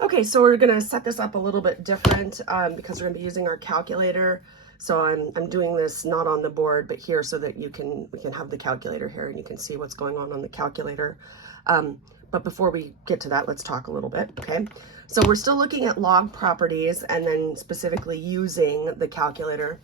Okay, so we're gonna set this up a little bit different because we're gonna be using our calculator. So I'm doing this not on the board, but here so that we can have the calculator here and you can see what's going on the calculator. But before we get to that, let's talk a little bit, okay? So we're still looking at log properties and then specifically using the calculator.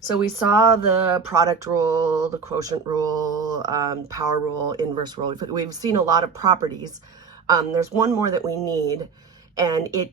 So we saw the product rule, the quotient rule, power rule, inverse rule. We've seen a lot of properties. There's one more that we need, and its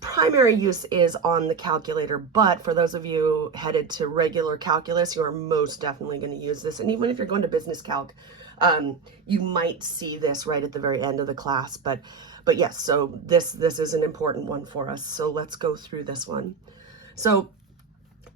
primary use is on the calculator, but for those of you headed to regular calculus, you are most definitely going to use this. And even if you're going to business calc, you might see this right at the very end of the class. But yes, so this is an important one for us. So let's go through this one. So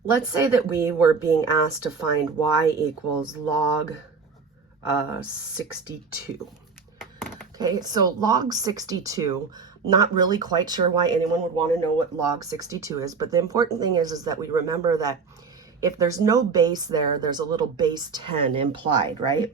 let's say that we were being asked to find y equals log 62. Okay, so log 62, not really quite sure why anyone would want to know what log 62 is, but the important thing is that we remember that if there's no base there, there's a little base 10 implied, right?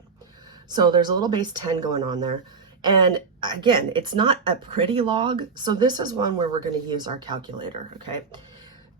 So there's a little base 10 going on there. And again, it's not a pretty log, so this is one where we're going to use our calculator, okay?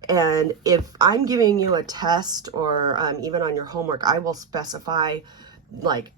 And if I'm giving you a test or even on your homework, I will specify like,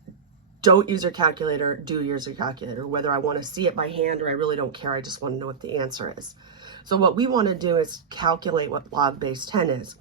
don't use your calculator, do use your calculator, whether I want to see it by hand or I really don't care. I just want to know what the answer is. So what we want to do is calculate what log base 10 is.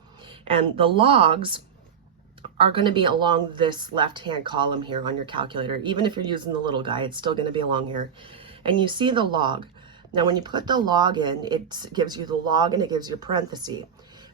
And the logs are going to be along this left-hand column here on your calculator. Even if you're using the little guy, it's still going to be along here. And you see the log. Now, when you put the log in, it gives you the log and it gives you a parenthesis.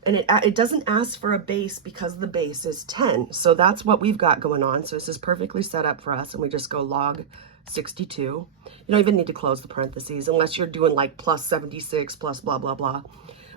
And it doesn't ask for a base because the base is 10. So that's what we've got going on. So this is perfectly set up for us. And we just go log 62. You don't even need to close the parentheses unless you're doing like plus 76 plus blah, blah, blah.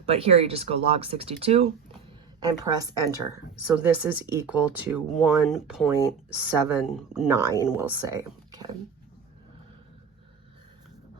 But here you just go log 62 and press enter. So this is equal to 1.79, we'll say, okay.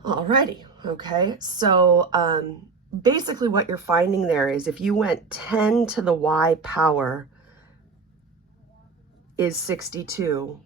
Alrighty, okay. So basically what you're finding there is if you went 10 to the y power is 62,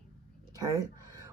okay?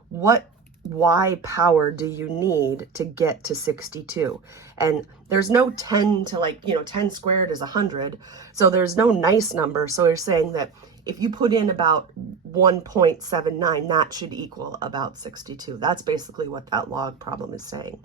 What y power do you need to get to 62? And there's no 10 to 10 squared is 100. So there's no nice number. So you're saying that if you put in about 1.79, that should equal about 62. That's basically what that log problem is saying.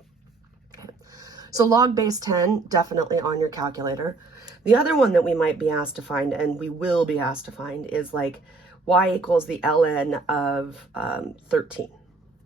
Okay. So log base 10, definitely on your calculator. The other one that we might be asked to find, and we will be asked to find, is like y equals the ln of 13.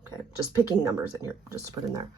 Okay, just picking numbers in here, just to put in there.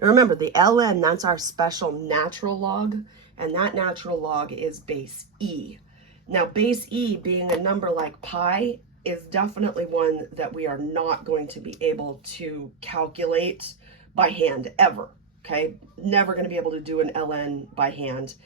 Now remember, the ln, that's our special natural log, and that natural log is base e. Now base e being a number like pi is definitely one that we are not going to be able to calculate by hand ever, okay? Never going to be able to do an ln by hand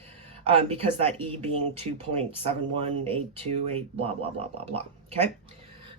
because that e being 2.71828 blah, blah, blah, blah, blah, okay?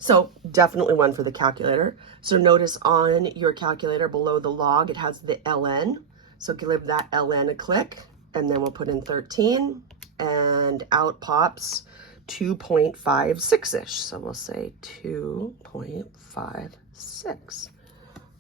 So definitely one for the calculator. So notice on your calculator below the log, it has the ln. So give that ln a click, and then we'll put in 13, and out pops 2.56-ish. So we'll say 2.56.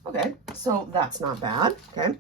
Okay, so that's not bad, okay?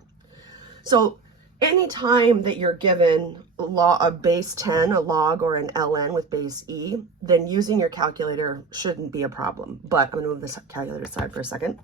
So anytime that you're given a base 10, a log or an ln with base e, then using your calculator shouldn't be a problem. But I'm going to move this calculator aside for a second.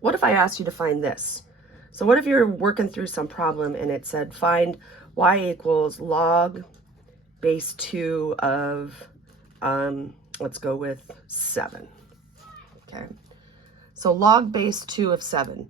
What if I asked you to find this? So what if you're working through some problem and it said find y equals log base 2 of, let's go with 7. Okay. So log base 2 of 7.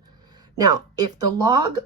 Now, if the log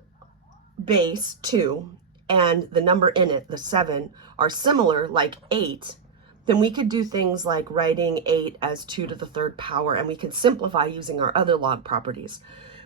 base 2 and the number in it, the 7, are similar, like 8, then we could do things like writing 8 as 2 to the 3rd power, and we can simplify using our other log properties.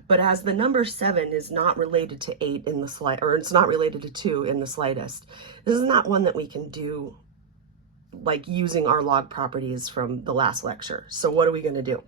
But as the number 7 is not related to 8 in the or it's not related to 2 in the slightest, this is not one that we can do like using our log properties from the last lecture. So what are we going to do?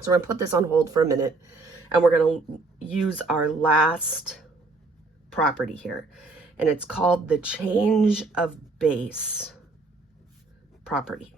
So we're going to put this on hold for a minute, and we're going to use our last property here, and it's called the change of base property.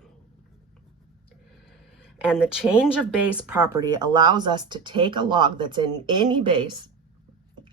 And the change of base property allows us to take a log that's in any base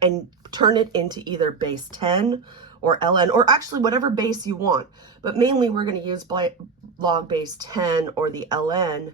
and turn it into either base 10 or ln, or actually whatever base you want. But mainly we're going to use log base 10 or the ln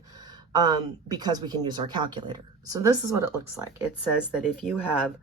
because we can use our calculator. So this is what it looks like. It says that if you have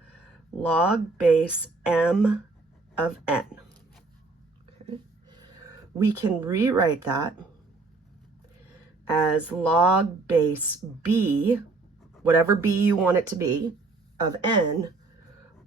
log base m of n, okay, we can rewrite that as log base b, whatever b you want it to be, of n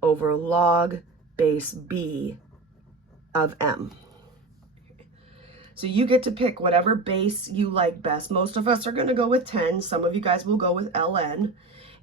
over log base b of m. So you get to pick whatever base you like best. Most of us are going to go with 10. Some of you guys will go with ln.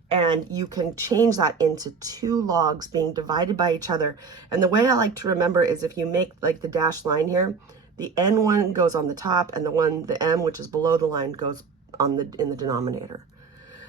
And you can change that into two logs being divided by each other. And the way I like to remember is if you make like the dashed line here, the n one goes on the top and the m, which is below the line, goes on in the denominator.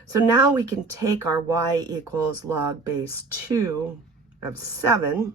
So now we can take our y equals log base 2 of 7,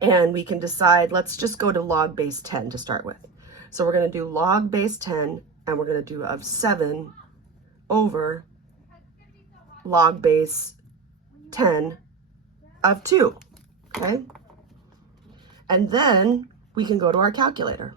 and we can decide, let's just go to log base 10 to start with. So we're going to do log base 10, and we're going to do of 7 over log base 10 of 2, okay? And then we can go to our calculator.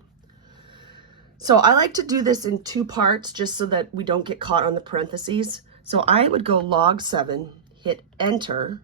So I like to do this in two parts just so that we don't get caught on the parentheses. So I would go log 7, hit enter,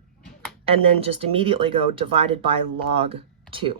and then just immediately go divided by log 2.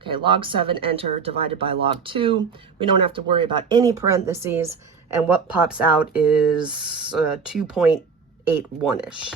Okay, log 7, enter, divided by log 2. We don't have to worry about any parentheses, and what pops out is 2.81-ish.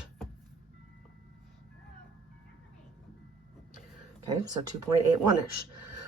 Okay, so 2.81-ish.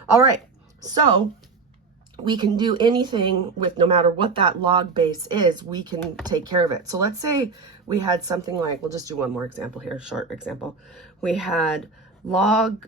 All right, so we can do anything with, no matter what that log base is, we can take care of it. So let's say we had something like, we'll just do one more example here, short example. We had log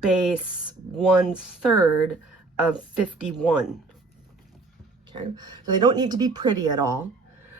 base 1/3 of 51. Okay, so they don't need to be pretty at all.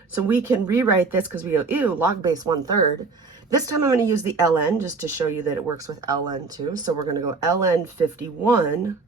So we can rewrite this because we go, ew, log base 1/3. This time I'm going to use the ln just to show you that it works with ln too. So we're going to go ln 51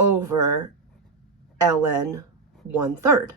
over ln 1/3.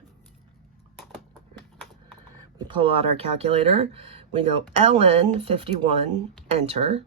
We pull out our calculator. We go ln 51, enter,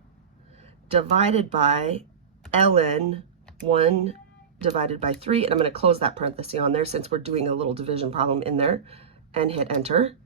divided by ln 1 divided by 3. And I'm going to close that parenthesis on there since we're doing a little division problem in there, and hit enter.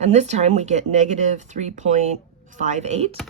And this time we get negative 3.58.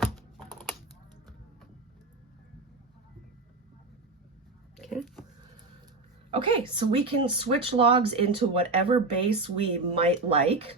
Okay, so we can switch logs into whatever base we might like.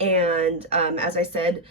And as I said,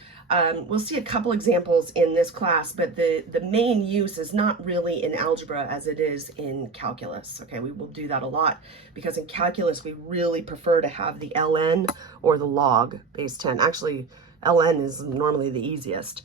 we'll see a couple examples in this class, but the main use is not really in algebra as it is in calculus. Okay, we will do that a lot because in calculus, we really prefer to have the ln or the log base 10. Actually, ln is normally the easiest.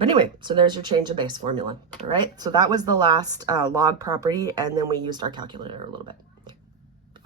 But anyway, so there's your change of base formula. All right, so that was the last log property, and then we used our calculator a little bit.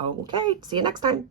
Okay, see you next time.